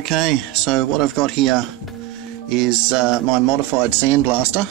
Okay, so what I've got here is my modified sandblaster.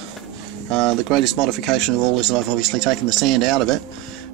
The greatest modification of all is that I've obviously taken the sand out of it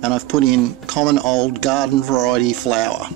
and I've put in common old garden variety flour.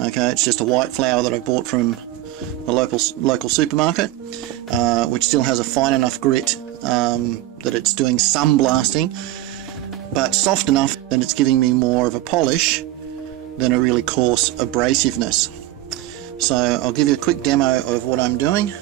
Okay, it's just a white flour that I bought from the local supermarket, which still has a fine enough grit that it's doing some blasting, but soft enough that it's giving me more of a polish than a really coarse abrasiveness. So I'll give you a quick demo of what I'm doing.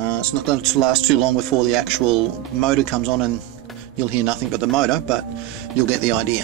It's not going to last too long before the actual motor comes on and you'll hear nothing but the motor, but you'll get the idea.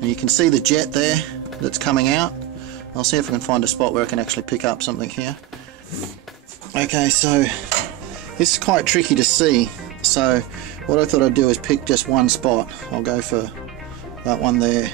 And you can see the jet there that's coming out. I'll see if I can find a spot where I can actually pick up something here. Okay, so this is quite tricky to see, so what I thought I'd do is pick just one spot. I'll go for that one there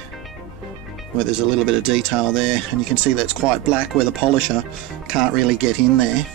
where there's a little bit of detail there, and you can see that's quite black where the polisher can't really get in there.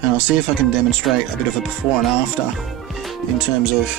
And I'll see if I can demonstrate a bit of a before and after in terms of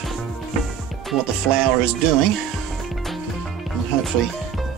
what the flour is doing, and hopefully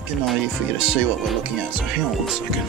get an idea for you to see what we're looking at. So hang on one second.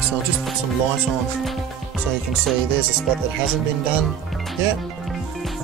So I'll just put some light on so you can see there's a spot that hasn't been done yet,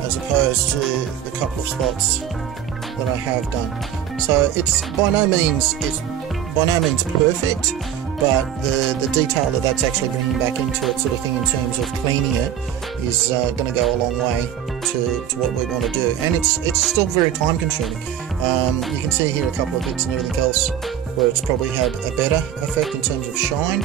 as opposed to the couple of spots that I have done. So it's by no means perfect, but the detail that's actually bringing back into it, sort of thing, in terms of cleaning it, is going to go a long way to what we want to do. And it's still very time consuming. You can see here a couple of bits and everything else where it's probably had a better effect in terms of shine,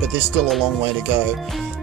but there's still a long way to go.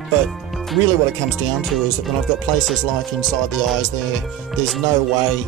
But really what it comes down to is that when I've got places like inside the eyes there's no way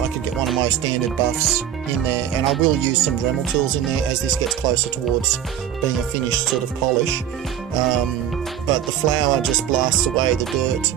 I could get one of my standard buffs in there, and I will use some Dremel tools in there as this gets closer towards being a finished sort of polish. But the flour just blasts away the dirt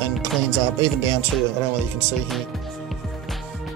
and cleans up, even down to, I don't know whether you can see here,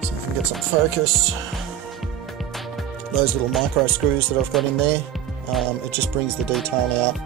so if I can get some focus, those little micro screws that I've got in there. It just brings the detail out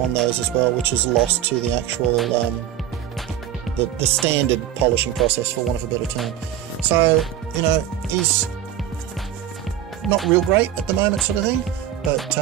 on those as well, which is lost to the actual the standard polishing process, for want of a better term. So, you know, is not real great at the moment, sort of thing, but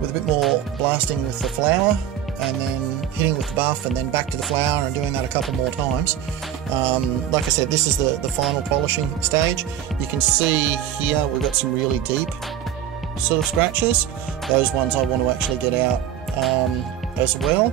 with a bit more blasting with the flour and then hitting with the buff and then back to the flour and doing that a couple more times. Like I said, this is the final polishing stage. You can see here we've got some really deep sort of scratches. Those ones I want to actually get out as well.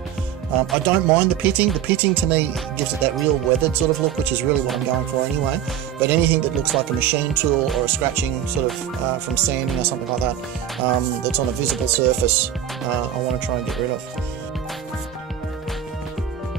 I don't mind the pitting. The pitting to me gives it that real weathered sort of look, which is really what I'm going for anyway. But anything that looks like a machine tool or a scratching sort of from sanding or something like that, that's on a visible surface, I want to try and get rid of.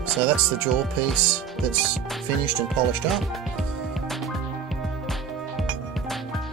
So that's the jaw piece that's finished and polished up.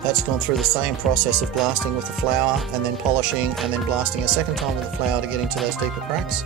That's gone through the same process of blasting with the flour and then polishing and then blasting a second time with the flour to get into those deeper cracks.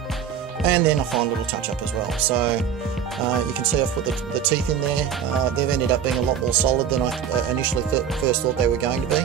And then a fine little touch up as well. So you can see I've put the teeth in there. They've ended up being a lot more solid than I initially first thought they were going to be.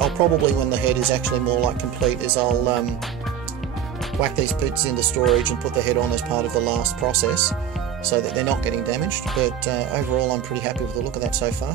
I'll probably, when the head is actually more like complete, is I'll whack these bits into storage and put the head on as part of the last process so that they're not getting damaged. But overall I'm pretty happy with the look of that so far.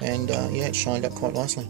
And yeah, it's shined up quite nicely.